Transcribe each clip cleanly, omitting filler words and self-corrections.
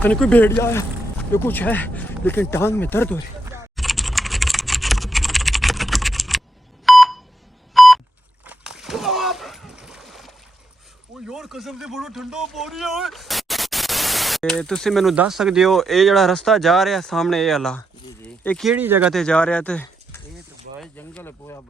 पता नहीं कोई भेड़िया है या कुछ है, लेकिन टांग में दर्द हो रही। यार कसम से बड़ा ठंडा पानी है। तुसी मैनू दस सकदे हो ये जड़ा रास्ता जा रहा सामने ये वाला, ये केड़ी जगह ते जा रहा? ये तो भाई जंगल है पूरा।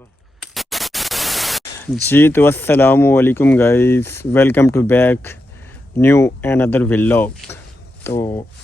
जी तो अस्सलामु अलैकुम guys, welcome to back new and other vlog. तो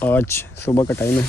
आज सुबह का टाइम है।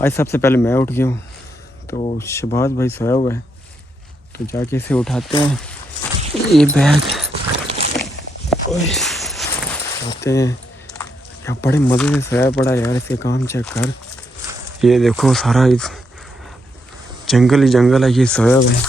आज सबसे पहले मैं उठ गया हूँ, तो शहबाज भाई सोया हुआ है, तो जाके इसे उठाते हैं। ये बैग आते हैं, क्या बड़े मज़े से सोया पड़ा यार। इसके काम चेक कर, ये देखो सारा इस जंगल ही जंगल है। ये सोया हुआ है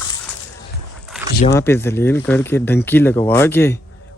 यहाँ पे जलील करके डंकी लगवा के,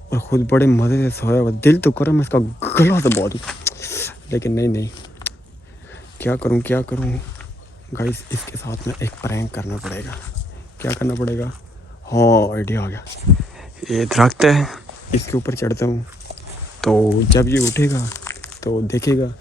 और ख़ुद बड़े मज़े से सोया हुआ। दिल तो कर मैं इसका गला दबा दूँ, लेकिन नहीं, क्या करूँ गाइस। इसके साथ में एक प्रैंक करना पड़ेगा। क्या करना पड़ेगा? हाँ आइडिया आ गया। ये दरख्त है, इसके ऊपर चढ़ता हूँ, तो जब ये उठेगा तो देखेगा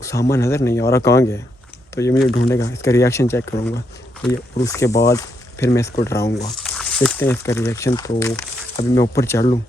उसामा नज़र नहीं आ रहा कहाँ गया, तो ये मुझे ढूंढेगा। इसका रिएक्शन चेक करूँगा तो और उसके बाद फिर मैं इसको डराऊँगा। देखते हैं इसका रिएक्शन। तो अभी मैं ऊपर चढ़ लूँ,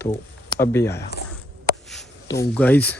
तो अभी आया। तो गाइस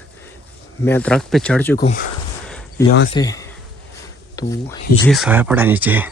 मैं दरख्त पे चढ़ चुका हूँ यहाँ से, तो ये सोया पड़ा नीचे।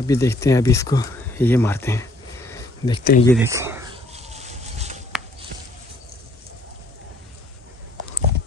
अभी देखते हैं, अभी इसको ये मारते हैं, देखते हैं। ये देखें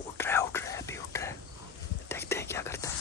उठ रहा है, अभी उठ रहा है। देखते हैं क्या करता है।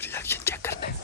रिएक्शन चेक करना है।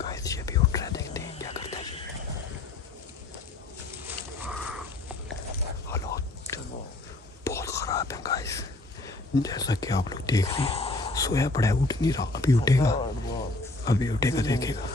गाइस ये भी उठ रहा है, देखते हैं क्या करता है। हालात बहुत ख़राब है गाइस, जैसा कि आप लोग देख रहे हैं। सोया पड़ा है, उठ नहीं रहा। अभी उठेगा, देखेगा।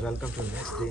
Welcome to next day,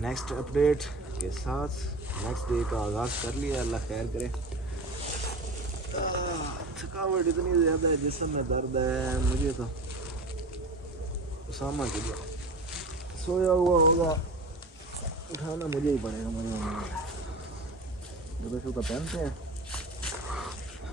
next update के साथ। नेक्स्ट डे का आगाज़ कर लिया, अल्लाह खैर करे। थकावट इतनी ज़्यादा है, जिस्म में दर्द है मुझे। तो उसामा के सोया हुआ होगा, उठाना मुझे ही पड़ेगा। मुझे जब का पहनते हैं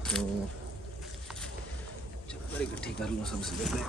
तो चद्दर इकट्ठी कर लूँ सबसे पहले,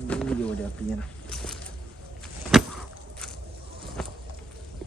नींद हो जाती है ना।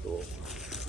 तो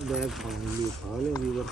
बैग फाइनली उठा लें व्यूअर।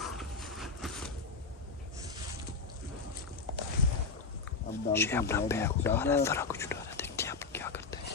अब डालते हैं बैग चादर। सारा कुछ उठा रहा है, देखते हैं आप क्या करते हैं।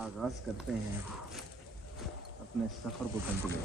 आगाज़ करते हैं अपने सफ़र को कंटिन्यू।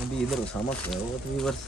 अभी इधर उसामा सोया हुआ, तो व्यूअर्स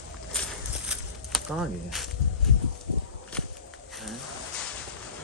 कहाँ गए?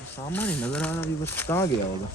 उसामा नहीं नजर आ रहा व्यूअर्स, कहाँ गया होगा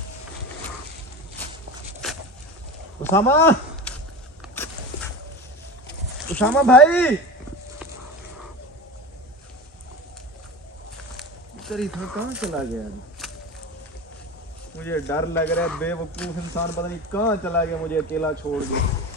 उसामा? उसामा भाई करी था, कहाँ चला गया? मुझे डर लग रहा है, बेवकूफ इंसान पता नहीं कहाँ चला गया, मुझे अकेला छोड़ के।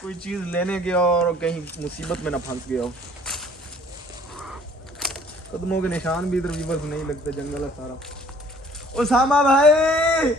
कोई चीज लेने गया और कहीं मुसीबत में ना फंस गया हो। कदमों के निशान भी इधर व्यूअर्स नहीं लगते, जंगल है सारा। उसामा भाई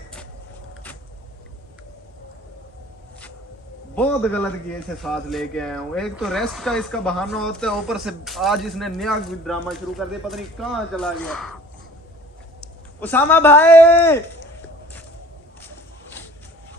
बहुत गलत किए, इसे साथ लेके आया हूँ। एक तो रेस्ट का इसका बहाना होता है, ऊपर से आज इसने नया ड्रामा शुरू कर दिया, पता नहीं कहाँ चला गया। उसामा भाई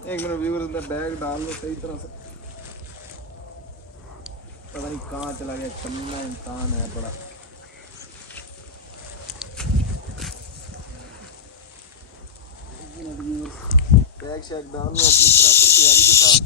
एक मिनट व्यूअर्स, मैं बैग डाल लो सही तरह से। पता नहीं कहाँ चला गया, कमीना इंसान है बड़ा। बैग शैग डाल लो अपनी प्रॉपर तैयारी के साथ।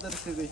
इधर से गई।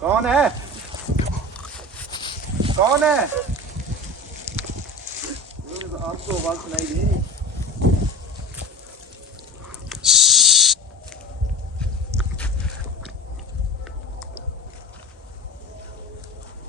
कौन है? कौन है? आपको आवाज सुनाई दी?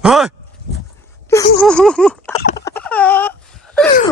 हाँ?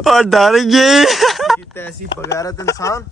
और डर गई ऐसी बगैरत इंसान।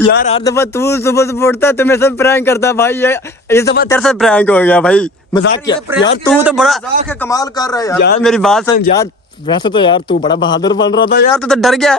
यार हर दफा तू सुबह सुबह उठता है तो मेरे साथ प्रैंक करता है भाई। ये इस दफा तेरे साथ प्रैंक हो गया भाई। मजाक किया यार, तू तो बड़ा मजाक है, कमाल कर रहा है यार। यार मेरी बात सुन यार, वैसे तो यार तू बड़ा बहादुर बन रहा था यार, तू तो डर गया।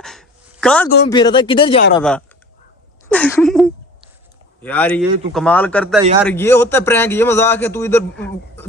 कहाँ घूम फिर रहा था, किधर जा रहा था? यार ये तू कमाल करता है यार, ये होता है प्रैंक, ये मजाक है। तू इधर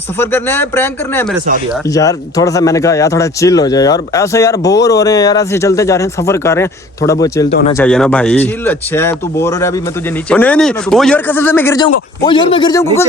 सफर करने है, प्रैंक करने है मेरे साथ यार। यार थोड़ा सा मैंने कहा यार थोड़ा चिल हो जाए यार, ऐसे यार बोर हो रहे हैं यार, ऐसे चलते जा रहे हैं, सफर कर रहे हैं, थोड़ा बहुत चिल तो होना चाहिए ना भाई। चिल अच्छा है, तू बोर हो रहा है, अभी मैं तुझे नीचे। नहीं नहीं वो यार कसम से मैं गिर जाऊंगा, वो यार मैं गिर जाऊंगा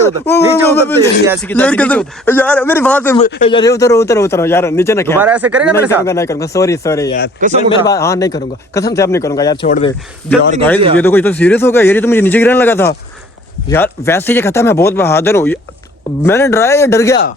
यार। मेरी बात यार, उतर उतर यार, नीचे ना दोबारा ऐसे करेगा मेरे साथ? नहीं करूंगा, सॉरी सॉरी यार, कसम उठा। हाँ नहीं करूंगा, कसम से अब नहीं करूंगा यार, छोड़ दे यार। गाइस ये तो कुछ सीरियस हो गया यार, ये तो मुझे नीचे गिरने लगा था यार। वैसे ये कहता है मैं बहुत बहादुर हूँ, मैंने डराया, ये डर गया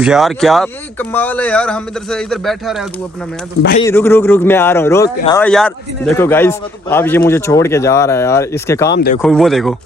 यार। क्या ये कमाल है यार, हम इधर से इधर बैठा रहा तू अपना, मैं तो भाई रुक रुक रुक, मैं आ रहा हूँ, रुक। हाँ यार देखो गाइस, अब ये मुझे छोड़ के जा रहा है यार, इसके काम देखो, वो देखो।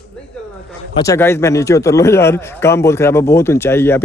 अच्छा गाइस मैं नीचे उतर लो यार, काम बहुत खराब है, बहुत ऊंचाई है यार।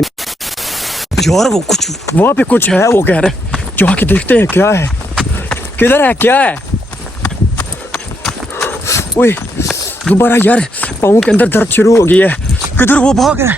वो कुछ वहाँ पे कुछ है, वो कह रहे जाके देखते हैं क्या है, किधर है, क्या है। ओए दोबारा यार पाँव के अंदर दर्द शुरू हो गई है, किधर वो भाग रहा है,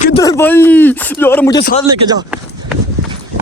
किधर भाई यार, मुझे साथ लेके जा।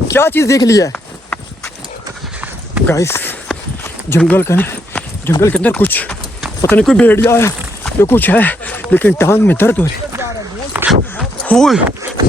क्या चीज देख ली है गाइस, जंगल के अंदर कुछ पता नहीं, कोई भेड़िया है या कुछ है, लेकिन टांग में दर्द हो रही। ओए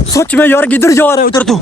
सच में यार, किधर जा रहा है उधर तो।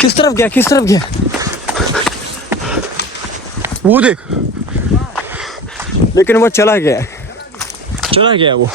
किस तरफ गया, किस तरफ गया, वो देख, लेकिन वो चला गया वो।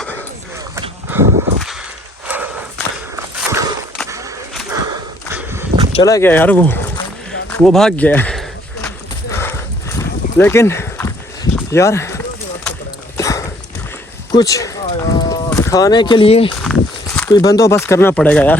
चला गया यार, वो भाग गया। लेकिन यार कुछ खाने के लिए कोई बंदोबस्त करना पड़ेगा यार।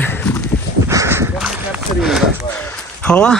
हाँ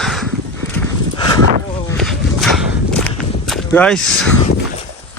गाइस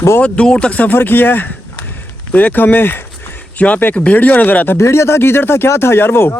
बहुत दूर तक सफ़र किया है, एक हमें यहाँ पे एक भेड़िया नजर आया था। भेड़िया था, गीदड़ था, क्या था यार वो?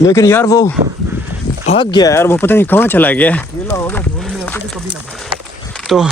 लेकिन यार वो भाग गया यार, वो पता नहीं कहाँ चला गया। तो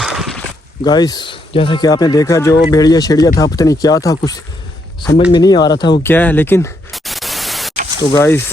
गाइस जैसा कि आपने देखा, जो भेड़िया शेड़िया था, पता नहीं क्या था, कुछ समझ में नहीं आ रहा था वो क्या है। लेकिन तो गाइस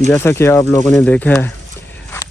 जैसा कि आप लोगों ने देखा है,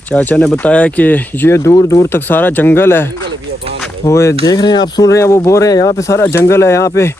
चाचा ने बताया कि ये दूर दूर तक सारा जंगल है। वो देख रहे हैं आप, सुन रहे हैं, वो बोल रहे हैं यहाँ पे सारा जंगल है, यहाँ पे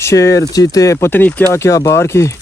शेर, चीते, पता नहीं क्या क्या बाहर की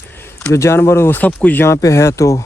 जो जानवर हो, वो सब कुछ यहाँ पे है। तो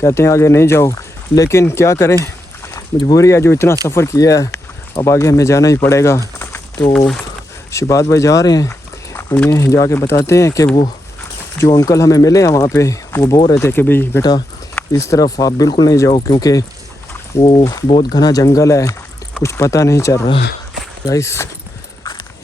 कहते हैं आगे नहीं जाओ, लेकिन क्या करें, मजबूरी है, जो इतना सफ़र किया है, अब आगे हमें जाना ही पड़ेगा। तो शहबाज भाई जा रहे हैं, उन्हें जाके बताते हैं कि वो जो अंकल हमें मिले हैं वहाँ पे, वो बोल रहे थे कि भाई बेटा इस तरफ आप बिल्कुल नहीं जाओ, क्योंकि वो बहुत घना जंगल है, कुछ पता नहीं चल रहा। गाइस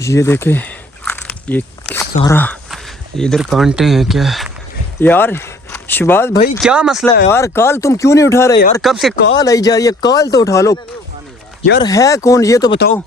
ये देखें, ये सारा इधर कांटे हैं क्या यार। शहबाज भाई क्या मसला है यार, कॉल तुम क्यों नहीं उठा रहे यार? कब से कॉल आई जा रही है, कॉल तो उठा लो यार। है कौन ये तो बताओ।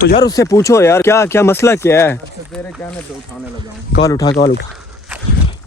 तो यार उससे पूछो यार, क्या क्या मसला क्या है। तेरे कहने पे उठाने लगा हूं। कॉल उठा, कॉल उठा।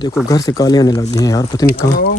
देखो घर से कॉलें आने लगी हैं यार, पता नहीं कहाँ।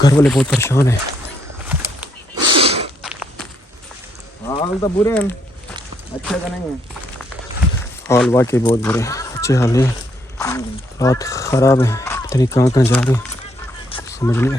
घर वाले बहुत परेशान हैं। हाल तो बुरे हैं, अच्छे तो नहीं है। हाल वाकई बहुत बुरे हैं, अच्छे हाल नहीं, हालात ख़राब हैं, पता नहीं कहाँ कहाँ जा रहे हैं, समझ नहीं आ रही।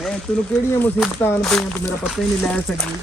मैं तैनू केड़ियां मुसीबतां आन पईयां तो मेरा पता ही नहीं लै सकी।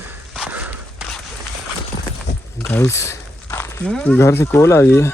गाइस घर से कॉल आ गई है।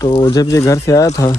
तो जब ये घर से आया था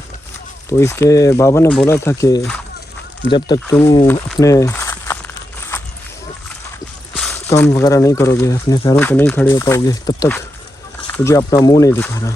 तो इसके बाबा ने बोला था कि जब तक तुम अपने काम वगैरह नहीं करोगे, अपने पैरों पे नहीं खड़े हो पाओगे, तब तक तुझे अपना मुंह नहीं दिखाना।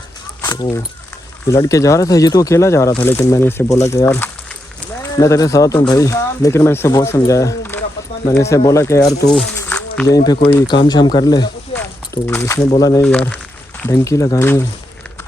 तो ये लड़के जा रहा था, ये तो अकेला जा रहा था, लेकिन मैंने इससे बोला कि यार मैं तेरे साथ हूँ भाई। लेकिन मैं इससे बहुत समझाया, मैंने इससे बोला कि यार तू यहीं पे कोई काम शाम कर ले। तो इसने बोला नहीं यार डंकी लगानी है।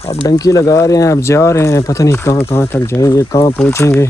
अब डंकी लगा रहे हैं, अब जा रहे हैं, पता नहीं कहाँ कहाँ तक जाएंगे, कहाँ पहुँचेंगे,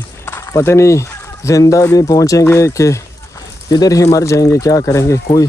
पता नहीं जिंदा भी पहुँचेंगे कि इधर ही मर जाएंगे, क्या करेंगे कोई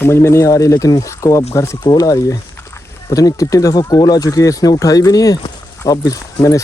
समझ में नहीं आ रही। लेकिन उसको अब घर से कॉल आ रही है, पता नहीं कितनी दफ़ा कॉल आ चुकी है, इसने उठाई भी नहीं है। अब मैंने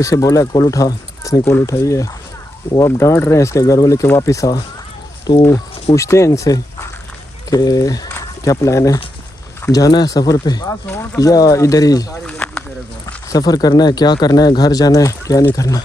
इससे बोला कॉल उठा, इसने कॉल उठाई है। वो अब डांट रहे हैं इसके घर वाले के वापस आ। तो पूछते हैं इनसे कि क्या प्लान है, जाना है सफ़र पे या इधर ही सफ़र करना है, क्या करना है, घर जाना है, क्या नहीं करना।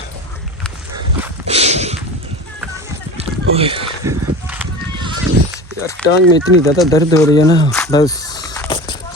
यार टांग में इतनी ज़्यादा दर्द हो रही है ना, बस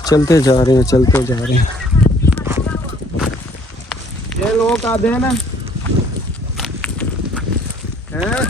चलते जा रहे हैं, चलते जा रहे हैं। ये लोग आधे हैं ना हैं?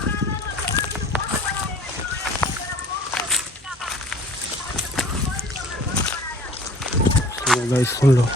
चलो गाइस सुन लो,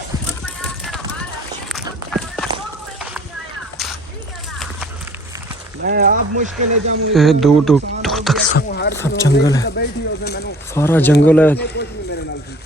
मैं आप मुश्किल है ये दूर दूर तक सब जंगल है, सारा जंगल है।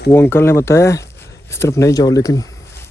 वो अंकल ने बताया इस तरफ नहीं जाओ, लेकिन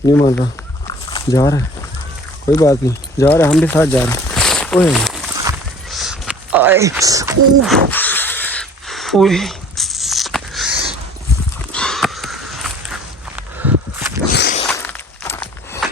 नहीं मान रहा, जा रहा है। कोई बात नहीं, जा रहा है, हम भी साथ जा रहे हैं। ओए आए ओए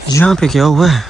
यहाँ पे क्या हुआ है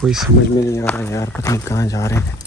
कोई समझ में नहीं आ रहा यार, पता नहीं कहाँ जा रहे हैं।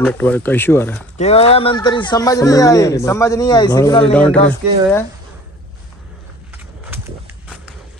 नेटवर्क का इशू आ रहा है। क्या होया? मैं तेरी समझ नहीं आई सिग्नल नहीं दस के होया।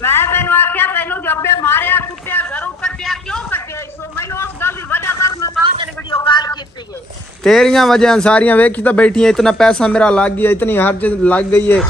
मैं तेनु आख्या तेनु जब बे मारया कुटिया घर कटिया क्यों कटिया इसो मैंने उस गल दी वजह कर मैं कहां तेरे वीडियो कॉल कीती है। तेरियां वजह सारियां वेखी तो बैठी है, इतना पैसा मेरा लग गया, इतनी हर चीज लग गई है,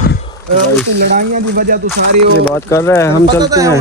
तो लड़ाइयां की वजह तू सारी ये हो बात कर रहा है। हम चलते हैं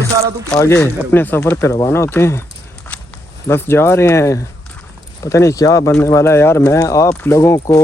आगे, अपने सफ़र पे रवाना होते हैं, बस जा रहे हैं, पता नहीं क्या बनने वाला है यार। मैं आप लोगों को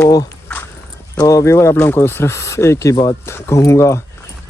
व्यूअर आप लोगों को सिर्फ एक ही बात कहूँगा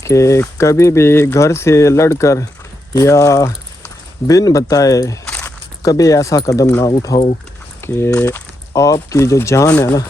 कि कभी भी घर से लड़कर या बिन बताए कभी ऐसा कदम ना उठाओ कि आपकी जो जान है ना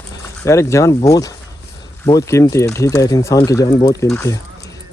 यार, एक जान बहुत कीमती है, ठीक है, एक इंसान की जान बहुत कीमती है।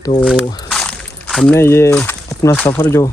तो हमने ये अपना सफ़र जो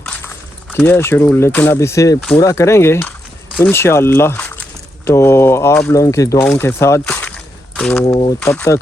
किया है शुरू, लेकिन अब इसे पूरा करेंगे इंशाअल्लाह। तो आप लोगों की दुआओं के साथ, तो तब तक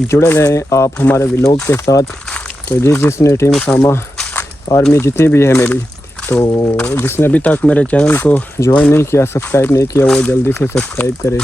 जुड़े रहें आप हमारे व्लॉग के साथ। तो जिसने टीम उसामा आर्मी जितनी भी है मेरी, तो जिसने अभी तक मेरे चैनल को ज्वाइन नहीं किया, सब्सक्राइब नहीं किया, वो जल्दी से सब्सक्राइब करे।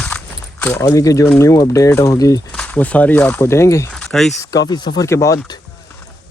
तो आगे की जो न्यू अपडेट होगी वो सारी आपको देंगे। गाइस काफ़ी सफ़र के बाद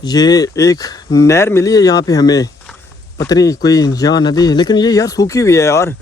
ये एक नहर मिली है यहाँ पे हमें, पता नहीं कोई यहाँ नदी है, लेकिन ये यार सूखी हुई है यार।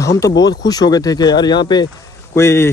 हम तो बहुत खुश हो गए थे कि यार यहाँ पे कोई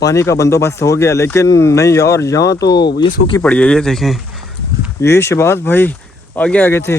पानी का बंदोबस्त हो गया, लेकिन नहीं यार, यहाँ तो ये सूखी पड़ी है। ये देखें, ये शहबाज भाई आगे थे,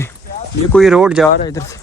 ये कोई रोड जा रहा है इधर से।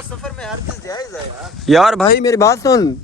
सफर में हर चीज जायज है यार भाई मेरी बात सुन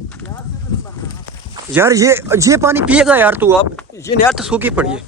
यार, ये पानी पिएगा यार तू? अब ये नहर तो सूखी पड़ी है।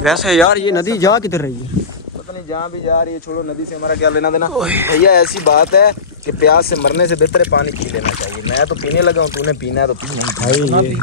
वैसे यार ये नदी जा किधर रही है? पता नहीं, जहाँ भी जा रही है छोड़ो, नदी से हमारा क्या लेना देना भैया। ऐसी बात है कि प्यास से मरने से बेहतर है पानी पी लेना चाहिए। मैं तो पीने लगा हूँ, तूने पीना है तो पी नहीं भाई,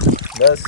बस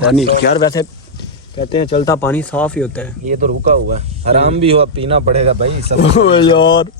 पानी यार वैसे कहते हैं चलता पानी साफ ही होता है, ये तो रुका हुआ है, हराम भी हो, अब पीना पड़ेगा भाई सब यार।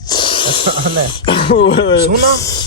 सोना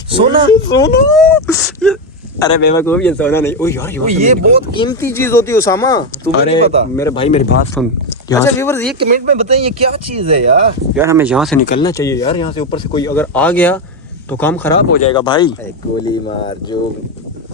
सोना सोना, अरे बेवकूफ ये सोना नहीं। ओ यार ये बहुत कीमती चीज होती है उसामा, तुम्हें नहीं पता? मेरे भाई मेरी बात सुन। अच्छा व्यूअर्स, ये कमेंट में बताइए ये क्या चीज है यार। यार हमें यहाँ से निकलना चाहिए यार, यहाँ से ऊपर से कोई अगर आ गया तो काम खराब हो जाएगा भाई। गोली मार, जो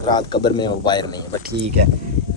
रात कब्र में हो बाहर नहीं है, बट ठीक है।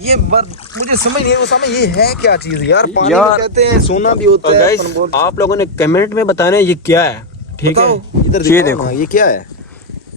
ये बात मुझे समझ नहीं है उसामा, ये है क्या चीज यार? पानी में कहते हैं सोना भी होता है। आप लोगों ने कमेंट में बताना है ये क्या है, ठीक है? इधर ये देखो, ये क्या है?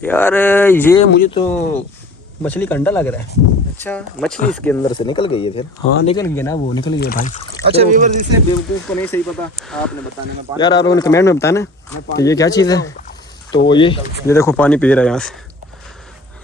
यार ये मुझे तो मछली का अंडा लग रहा है। अच्छा, मछली इसके अंदर से निकल गई है फिर। हाँ निकल गया ना, वो निकल गया भाई। अच्छा व्यूअर्स, इसे बेवकूफ को नहीं सही पता, आपने बताने में यार आप लोगों ने कमेंट में बताना कि ये क्या चीज़ है। तो ये देखो पानी पी रहा है यहाँ से,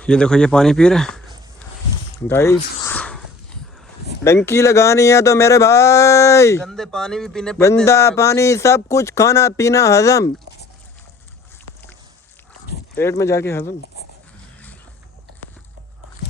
ये देखो ये पानी पी रहा है गाइस। डंकी लगानी है तो मेरे भाई, गंदे पानी भी पीने पड़ते हैं। गंदा पानी, सब कुछ खाना पीना हजम, पेट में जाके हजम।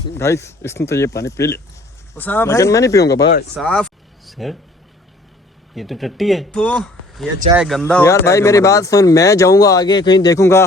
गाइस इसने तो ये पानी पी लिया, उसामा लेकिन भाई मैं नहीं पीऊंगा भाई। साफ सर ये तो टट्टी है। तो ये चाहे गंदा हो यार चाहे भाई मेरी गंदा बात सुन, मैं जाऊंगा आगे कहीं देखूंगा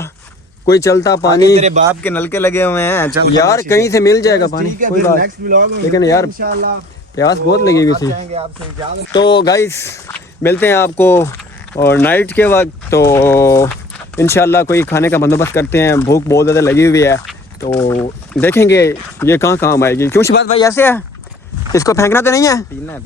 कोई चलता हो। पानी। तेरे बाप के नलके लगे हुए हैं, चल यार कहीं से मिल जाएगा पानी, ठीक है, कोई फिर बात। नेक्स्ट व्लॉग में लेकिन यार इंशाल्लाह प्यास बहुत लगी हुई थी। जाएंगे आपसे इजाजत। तो गाइस मिलते हैं आपको और नाइट के वक्त, तो इंशाल्लाह कोई खाने का बंदोबस्त करते हैं। भूख बहुत ज़्यादा लगी हुई है, तो देखेंगे ये कहाँ काम आएगी। क्यों शिबाज भाई ऐसे है, इसको फेंकना तो नहीं है पीना है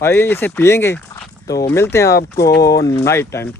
भाई, इसे पियेंगे। तो मिलते हैं आपको नाइट टाइम।